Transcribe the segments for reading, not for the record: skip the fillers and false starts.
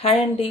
Hi అండి,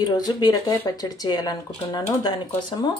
ఈరోజు బీరకాయ పచ్చడి చేయాలనుకుంటున్నాను. దానికోసము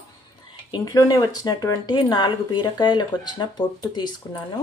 ఇంట్లోనే వచ్చినటువంటి 4 బీరకాయలకు వచ్చిన పొట్టు తీసుకున్నాను.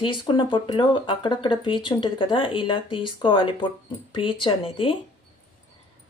తీసుకున్న పొట్టులో అక్కడక్కడ పీచు ఉంటుంది కదా, ఇలా తీసుకోవాలి. పీచు అనేది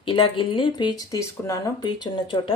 ఇలా గిల్లి పీచు తీసుకున్నాను. పీచు ఉన్న చోట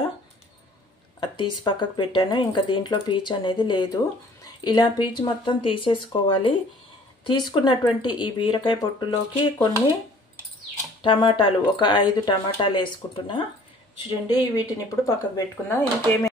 అది తీసి పక్కకు పెట్టాను. ఇంకా దీంట్లో పీచు అనేది లేదు. ఇలా పీచు మొత్తం తీసేసుకోవాలి. తీసుకున్నటువంటి ఈ బీరకాయ పొట్టులోకి కొన్ని టమాటాలు, ఒక 5 టమాటాలు వేసుకుంటున్నా. చూడండి, వీటిని ఇప్పుడు పక్కకు పెట్టుకున్నా. ఇంకేమి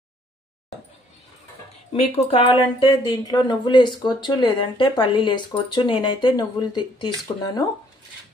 మీకు కావాలంటే దీంట్లో నువ్వులు వేసుకోవచ్చు, లేదంటే పల్లీలు వేసుకోవచ్చు. నేనైతే నువ్వులు తీసుకున్నాను.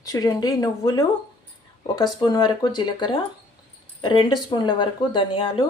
చూడండి, నువ్వులు 1 స్పూన్ వరకు జీలకర్ర, 2 స్పూన్ల వరకు ధనియాలు,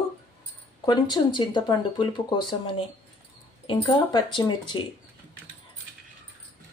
కొంచెం చింతపండు పులుపు కోసమని, ఇంకా పచ్చిమిర్చి.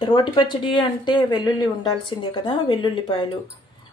రోటి పచ్చడి అంటే వెల్లుల్లి ఉండాల్సిందే కదా, వెల్లుల్లిపాయలు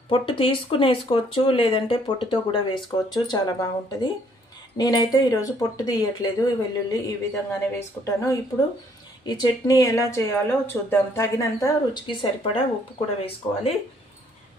పొట్టు తీసుకుని వేసుకోవచ్చు, లేదంటే పొట్టుతో కూడా వేసుకోవచ్చు. చాలా బాగుంటుంది. నేనైతే ఈరోజు పొట్టు తీయట్లేదు, వెల్లుల్లి ఈ విధంగానే వేసుకుంటాను. ఇప్పుడు ఈ చట్నీ ఎలా చేయాలో చూద్దాం. తగినంత రుచికి సరిపడా ఉప్పు కూడా వేసుకోవాలి.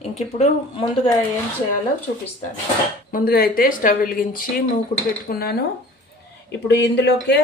ఇంక ఇప్పుడు ముందుగా ఏం చేయాలో చూపిస్తాను. ముందుగా అయితే స్టవ్ వెలిగించి మూకుడు పెట్టుకున్నాను. ఇప్పుడు ఇందులోకే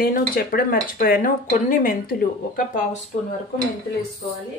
నేను చెప్పడం మర్చిపోయాను, కొన్ని మెంతులు, ఒక 1/2 స్పూన్ వరకు మెంతులు వేసుకోవాలి.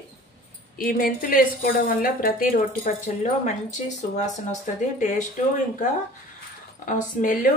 ఈ మెంతులు వేసుకోవడం వల్ల ప్రతి రొట్టి పచ్చళ్ళలో మంచి సువాసన వస్తుంది. టేస్ట్ ఇంకా స్మెల్,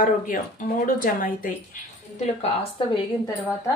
ఆరోగ్యం 3 జమ అవుతాయి. మెంతులు కాస్త వేగిన తర్వాత,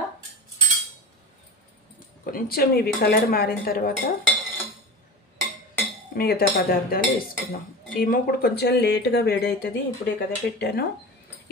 కొంచెం ఇవి కలర్ మారిన తర్వాత మిగతా పదార్థాలు వేసుకున్నాం. ఈ మూకుడు కొంచెం లేటుగా వేడవుతుంది, ఇప్పుడే కదా పెట్టాను.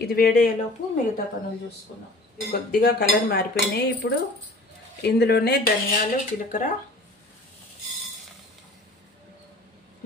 ఇది వేడయ్యేలోపు మిగతా పనులు చూసుకున్నాం. కొద్దిగా కలర్ మారిపోయినాయి. ఇప్పుడు ఇందులోనే ధనియాలు, జీలకర్ర,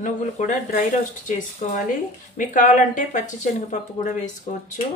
నువ్వులు కూడా డ్రై రోస్ట్ చేసుకోవాలి. మీకు కావాలంటే పచ్చి శనగపప్పు కూడా వేసుకోవచ్చు.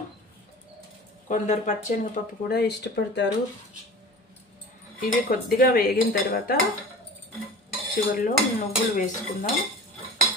కొందరు పచ్చి శనగపప్పు కూడా ఇష్టపడతారు. ఇవి కొద్దిగా వేగిన తర్వాత చివరిలో నువ్వులు వేసుకుందాం.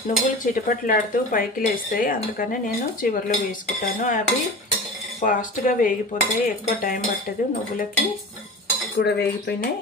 నువ్వులు చిటపట్లాడుతూ పైకి లేస్తాయి, అందుకనే నేను చివరిలో వేసుకుంటాను. అవి ఫాస్ట్గా వేగిపోతాయి, ఎక్కువ టైం పట్టదు. నువ్వులకి కూడా వేగిపోయినాయి.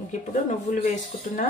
ఇంక ఇప్పుడు నువ్వులు వేసుకుంటున్నా.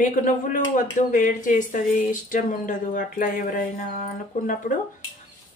మీకు నువ్వులు వద్దు, వేడి చేస్తుంది, ఇష్టం ఉండదు, అట్లా ఎవరైనా అనుకున్నప్పుడు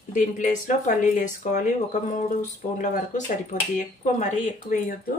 దీని ప్లేస్లో పల్లీలు వేసుకోవాలి. ఒక 3 స్పూన్ల వరకు సరిపోద్ది. మరీ ఎక్కువ వేయొద్దు.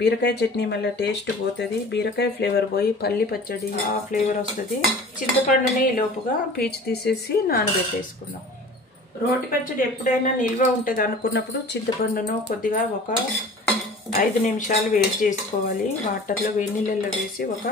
బీరకాయ చట్నీ మళ్ళీ టేస్ట్ పోతుంది. బీరకాయ ఫ్లేవర్ పోయి పల్లి పచ్చడి ఆ ఫ్లేవర్ వస్తుంది. చింతపండుని లోపుగా పీచు తీసేసి నానబెట్టేసుకున్నాం. రోటి పచ్చడి ఎప్పుడైనా నిల్వ ఉంటుంది అనుకున్నప్పుడు చింతపండును కొద్దిగా ఒక 5 నిమిషాలు వేడి చేసుకోవాలి. వాటర్లో వేడి నీళ్ళల్లో వేసి ఒక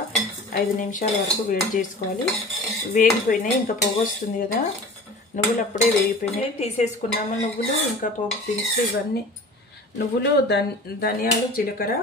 5 నిమిషాల వరకు వేడి చేసుకోవాలి. వేగిపోయినాయి, ఇంకా పొగ వస్తుంది కదా, నువ్వులు అప్పుడే వేగిపోయినాయి. తీసేసుకున్నాము నువ్వులు, ఇంకా పోపు దినుసులు ఇవన్నీ. నువ్వులు, ధనియాలు, జీలకర్ర,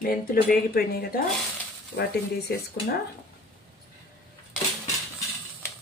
మెంతులు వేగిపోయినాయి కదా, వాటిని తీసేసుకున్నా.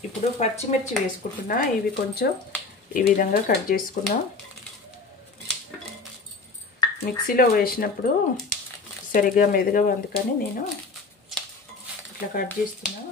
ఇప్పుడు పచ్చిమిర్చి వేసుకుంటున్నా. ఇవి కొంచెం ఈ విధంగా కట్ చేసుకున్నాం. మిక్సీలో వేసినప్పుడు సరిగ్గా మెదగవు, అందుకని నేను ఇట్లా కట్ చేస్తున్నా.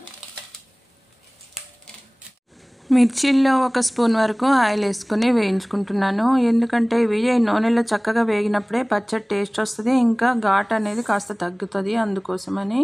మిర్చిల్లో 1 స్పూన్ వరకు ఆయిల్ వేసుకొని వేయించుకుంటున్నాను. ఎందుకంటే ఇవి నూనెలో చక్కగా వేగినప్పుడే పచ్చడి టేస్ట్ వస్తుంది, ఇంకా ఘాట్ అనేది కాస్త తగ్గుతుంది, అందుకోసమని.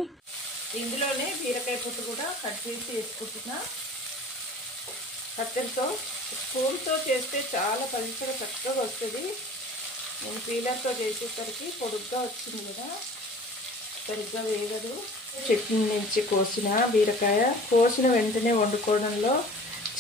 ఇందులోనే బీరకాయ పొట్టు కూడా కట్ చేసి వేసుకుంటున్నా. కత్తెరతో, స్పూన్తో చేస్తే చాలా పలుచగా చక్కగా వస్తుంది. నేను పీలర్తో చేసేసరికి పొడుగ్గా వచ్చింది కదా, సరిగ్గా వేగదు. చట్నీ నుంచి కోసిన బీరకాయ కోసిన వెంటనే వండుకోవడంలో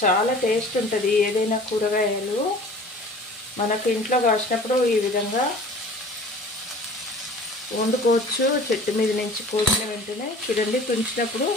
చాలా టేస్ట్ ఉంటుంది. ఏదైనా కూరగాయలు మనకు ఇంట్లో కాసినప్పుడు ఈ విధంగా వండుకోవచ్చు. చెట్టు మీద నుంచి కోసిన వెంటనే చూడండి, తుంచినప్పుడు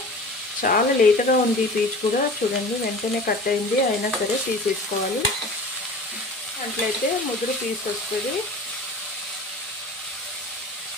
చాలా లేతగా ఉంది. పీచు కూడా చూడండి వెంటనే కట్ అయింది, అయినా సరే తీసేసుకోవాలి. అట్లయితే ముదురు పీస్ వస్తుంది.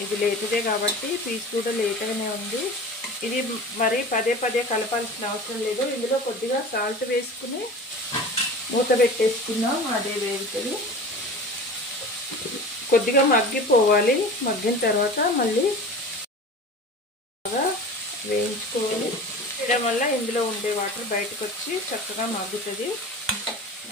ఇది లేతదే కాబట్టి పీస్ కూడా లేతగానే ఉంది. ఇది మరి పదే కలపాల్సిన అవసరం లేదు. ఇందులో కొద్దిగా సాల్ట్ వేసుకుని మూత పెట్టేసుకున్నాం, అదే వేగుతుంది. కొద్దిగా మగ్గిపోవాలి. మగ్గిన తర్వాత మళ్ళీ బాగా వేయించుకోవాలి. వేయడం వల్ల ఇందులో ఉండే వాటర్ బయటకు వచ్చి చక్కగా మగ్గుతుంది.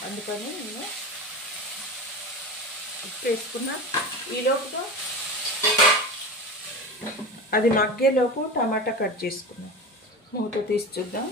అందుకని నేను ఉప్పు వేసుకున్నా. ఈలోపుగా అది మగ్గేలోపు టమాటా కట్ చేసుకున్నాం. మూత తీసి చూద్దాం.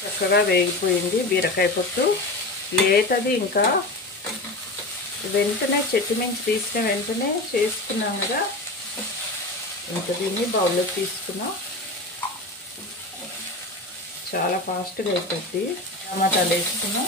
చక్కగా వేగిపోయింది బీరకాయ పొట్టు. లేతది ఇంకా వెంటనే చెట్టు నుంచి తీసిన వెంటనే చేసుకున్నాం కదా. ఇంకా దీన్ని బౌల్లోకి తీసుకున్నాం. చాలా ఫాస్ట్గా అయిపోద్ది. టమాటాలు వేసుకున్నాం.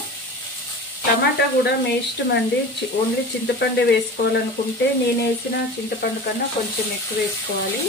టమాటా కూడా మీ ఇష్టం అండి. ఓన్లీ చింతపండు వేసుకోవాలనుకుంటే నేను వేసిన చింతపండు కన్నా కొంచెం ఎక్కువ వేసుకోవాలి,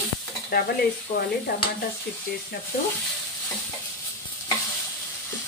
డబల్ వేసుకోవాలి టమాటా స్కిప్ చేసినప్పుడు.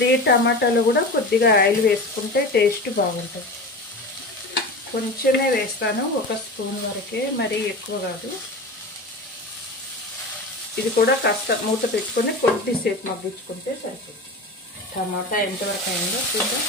ఈ టమాటాలు కూడా కొద్దిగా ఆయిల్ వేసుకుంటే టేస్ట్ బాగుంటుంది. కొంచెమే వేస్తాను, 1 స్పూన్ వరకే, మరీ ఎక్కువ కాదు. ఇది కూడా కాస్త మూత పెట్టుకొని కొద్దిసేపు మగ్గించుకుంటే సరిపోతుంది. టమాటా ఎంతవరకు అయిందో చూద్దాం.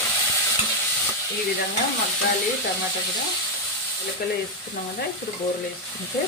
ఈ విధంగా మగ్గాలి టమాటా కూడా. ఉలకలు వేసుకున్నాం కదా, ఇప్పుడు బోర్లు వేసుకుంటే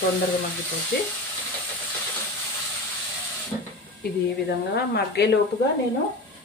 తొందరగా మగ్గిపోద్ది. ఇది ఈ విధంగా మగ్గేలోపుగా నేను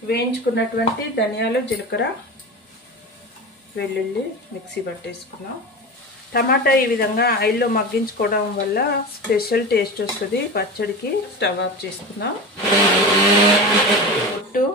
వేయించుకున్నటువంటి ధనియాలు, జీలకర్ర, వెల్లుల్లి మిక్సీ పట్టేసుకున్నాం. టమాటా ఈ విధంగా ఆయిల్లో మగ్గించుకోవడం వల్ల స్పెషల్ టేస్ట్ వస్తుంది పచ్చడికి. స్టవ్ ఆఫ్ చేసుకున్నాం. పొట్టు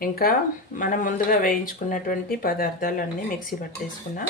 ఇంకా మనం ముందుగా వేయించుకున్నటువంటి పదార్థాలన్నీ మిక్సీ పట్టేసుకున్నాం.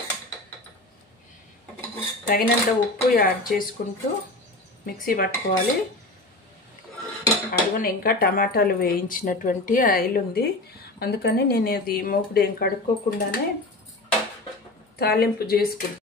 తగినంత ఉప్పు యాడ్ చేసుకుంటూ మిక్సీ పట్టుకోవాలి. అడుగున ఇంకా టమాటాలు వేయించినటువంటి ఆయిల్ ఉంది, అందుకని నేను ఇది మూకుడు ఏం కడుక్కోకుండానే తాలింపు చేసుకుంటాను.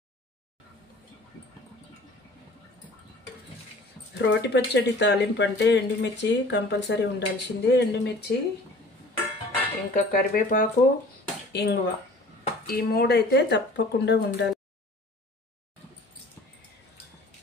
రోటి పచ్చడి తాలింపు అంటే ఎండుమిర్చి కంపల్సరీ ఉండాల్సిందే. ఎండుమిర్చి ఇంకా కరివేపాకు, ఇంగువ, ఈ 3 అయితే తప్పకుండా ఉండాలి.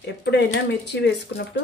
ఎప్పుడైనా మిర్చి వేసుకున్నప్పుడు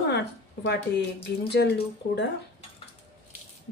వాటి గింజలు కూడా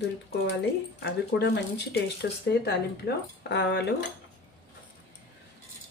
దులుపుకోవాలి. అవి కూడా మంచి టేస్ట్ వస్తాయి తాలింపులో. ఆవాలు,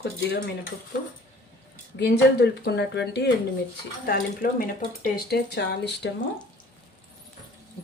కొద్దిగా మినపప్పు, గింజలు దులుపుకున్నటువంటి ఎండుమిర్చి. తాలింపులో మినపప్పు టేస్టే చాలా ఇష్టము.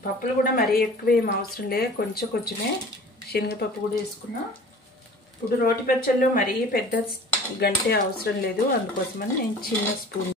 పప్పులు కూడా మరీ ఎక్కువ ఏం అవసరం లేదు, కొంచెమే. శనగపప్పు కూడా వేసుకున్నా. ఇప్పుడు రోటి పచ్చళ్ళు మరీ పెద్ద గంటే అవసరం లేదు, అందుకోసమని నేను చిన్న స్పూన్.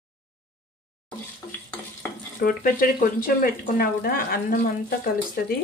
రోటి పచ్చడి కొంచెం పెట్టుకున్నా కూడా అన్నం అంతా కలుస్తుంది.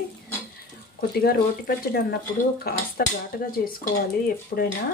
కొద్దిగా రోటి పచ్చడి అన్నప్పుడు కాస్త ఘాటుగా చేసుకోవాలి ఎప్పుడైనా.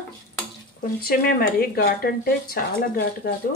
కొంచెమే, మరి ఘాటు అంటే చాలా ఘాటు కాదు,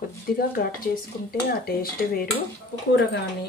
కొద్దిగా ఘాటు చేసుకుంటే ఆ టేస్ట్ వేరు. కూర కానీ,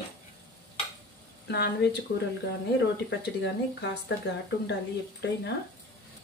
నాన్ వెజ్ కూరలు కానీ, రోటి పచ్చడి కానీ కాస్త ఘాటు ఉండాలి ఎప్పుడైనా.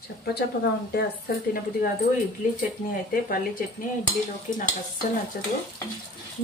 చప్పగా ఉంటే అస్సలు తినబుద్ధి కాదు. ఇడ్లీ చట్నీ అయితే, పల్లి చట్నీ ఇడ్లీలోకి నాకు అస్సలు నచ్చదు.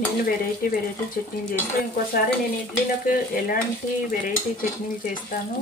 నేను వెరైటీ చట్నీలు చేస్తాను. ఇంకోసారి నేను ఇడ్లీలకు ఎలాంటి వెరైటీ చట్నీలు చేస్తాను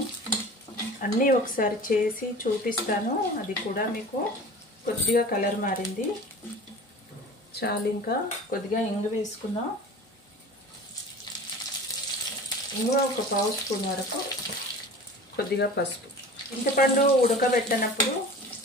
అన్నీ ఒకసారి చేసి చూపిస్తాను. అది కూడా మీకు. కొద్దిగా కలర్ మారింది చాలు. ఇంకా కొద్దిగా ఇంగు వేసుకుందాం. ఇంగువ 1 పావు స్పూన్ వరకు. కొద్దిగా పసుపు. చింతపండు ఉడకబెట్టినప్పుడు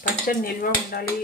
పచ్చడి నిల్వ ఉండాలి.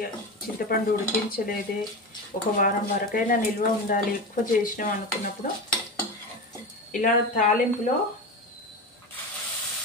చింతపండు ఉడికించలేదే, 1 వారం వరకైనా నిల్వ ఉండాలి. ఎక్కువ చేసినాం అనుకున్నప్పుడు ఇలా తాలింపులో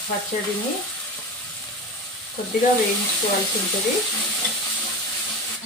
పచ్చడిని కొద్దిగా వేయించుకోవాల్సి ఉంటుంది.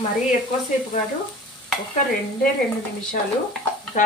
మరీ ఎక్కువసేపు కాదు, ఒక 2 నిమిషాలు.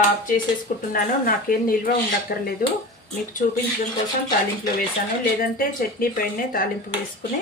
ఆఫ్ చేసేసుకుంటున్నాను. నాకేం నిల్వ ఉండక్కర్లేదు, మీకు చూపించడం కోసం తాలింపులో వేసాను. లేదంటే చట్నీ పైనే తాలింపు వేసుకుని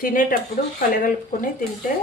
తినేటప్పుడు కలగలుపుకొని తింటే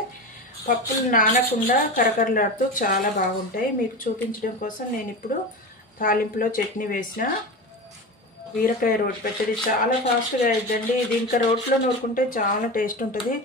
పప్పులు నానకుండా కరకరలాడుతూ చాలా బాగుంటాయి. మీకు చూపించడం కోసం నేను ఇప్పుడు తాలింపులో చట్నీ వేసిన. బీరకాయ రోటి పచ్చడి చాలా ఫాస్ట్గా అయిద్దండి. ఇది ఇంకా రోట్లో నూరుకుంటే చాలా టేస్ట్ ఉంటుంది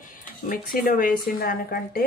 మిక్సీలో వేసిన దానికంటే.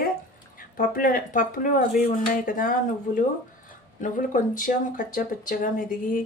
పప్పులు అవి ఉన్నాయి కదా, నువ్వులు కొంచెం కచ్చపచ్చగా మెదిగి,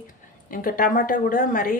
ఇంకా టమాటా కూడా మరీ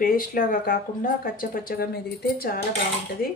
పేస్ట్ లాగా కాకుండా కచ్చపచ్చగా మెదిగితే చాలా బాగుంటుంది.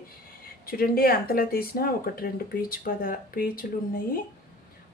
చూడండి, అంతలా తీసిన 1-2 పీచులు ఉన్నాయి.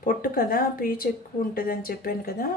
పొట్టు కదా, పీచు ఎక్కువ ఉంటుందని చెప్పాను కదా.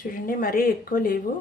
చూడండి, మరీ ఎక్కువ లేవు.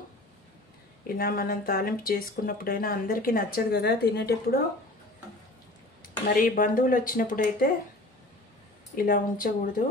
ఇలా మనం తాలింపు చేసుకున్నప్పుడైనా అందరికీ నచ్చదు కదా తినేటప్పుడు. మరి బంధువులు వచ్చినప్పుడు అయితే ఇలా ఉంచకూడదు.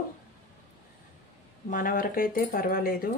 మన వరకైతే పర్వాలేదు.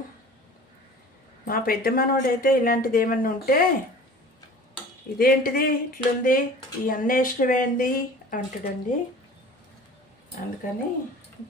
మా పెద్ద మనోడైతే ఇలాంటిది ఏమన్నా ఉంటే, ఇదేంటిది ఇట్లుంది, ఈ అన్నేసినవేంది అంటాడండి. అందుకని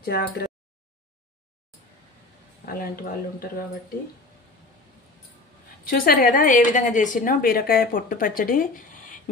జాగ్రత్త. అలాంటి వాళ్ళు ఉంటారు కాబట్టి. చూసారు కదా ఏ విధంగా చేసినో బీరకాయ పొట్టు పచ్చడి.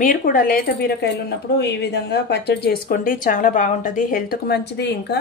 మీరు కూడా లేత బీరకాయలు ఉన్నప్పుడు ఈ విధంగా పచ్చడి చేసుకోండి, చాలా బాగుంటుంది, హెల్త్కు మంచిది. ఇంకా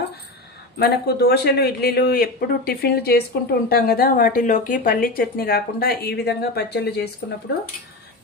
మనకు దోశలు ఇడ్లీలు ఎప్పుడు టిఫిన్లు చేసుకుంటూ ఉంటాం కదా, వాటిలోకి పల్లి చట్నీ కాకుండా ఈ విధంగా పచ్చళ్ళు చేసుకున్నప్పుడు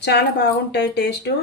చాలా బాగుంటాయి టేస్టు.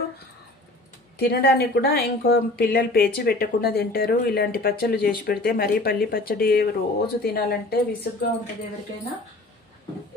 తినడానికి కూడా ఇంకో పిల్లలు పేచి పెట్టకుండా తింటారు ఇలాంటి పచ్చళ్ళు చేసి పెడితే. మరీ పల్లి పచ్చడి రోజు తినాలంటే విసుగ్గా ఉంటుంది ఎవరికైనా.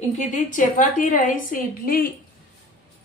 ఇంక ఇది చపాతీ, రైస్, ఇడ్లీ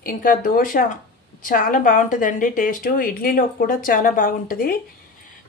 ఇంకా దోశ చాలా బాగుంటుందండి టేస్టు. ఇడ్లీలో కూడా చాలా బాగుంటుంది.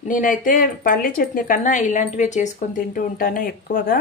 నేనైతే పల్లి చట్నీ కన్నా ఇలాంటివే చేసుకొని తింటూ ఉంటాను ఎక్కువగా.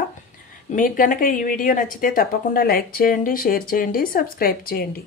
మీకు కనుక ఈ వీడియో నచ్చితే తప్పకుండా లైక్ చేయండి, షేర్ చేయండి, సబ్స్క్రైబ్ చేయండి.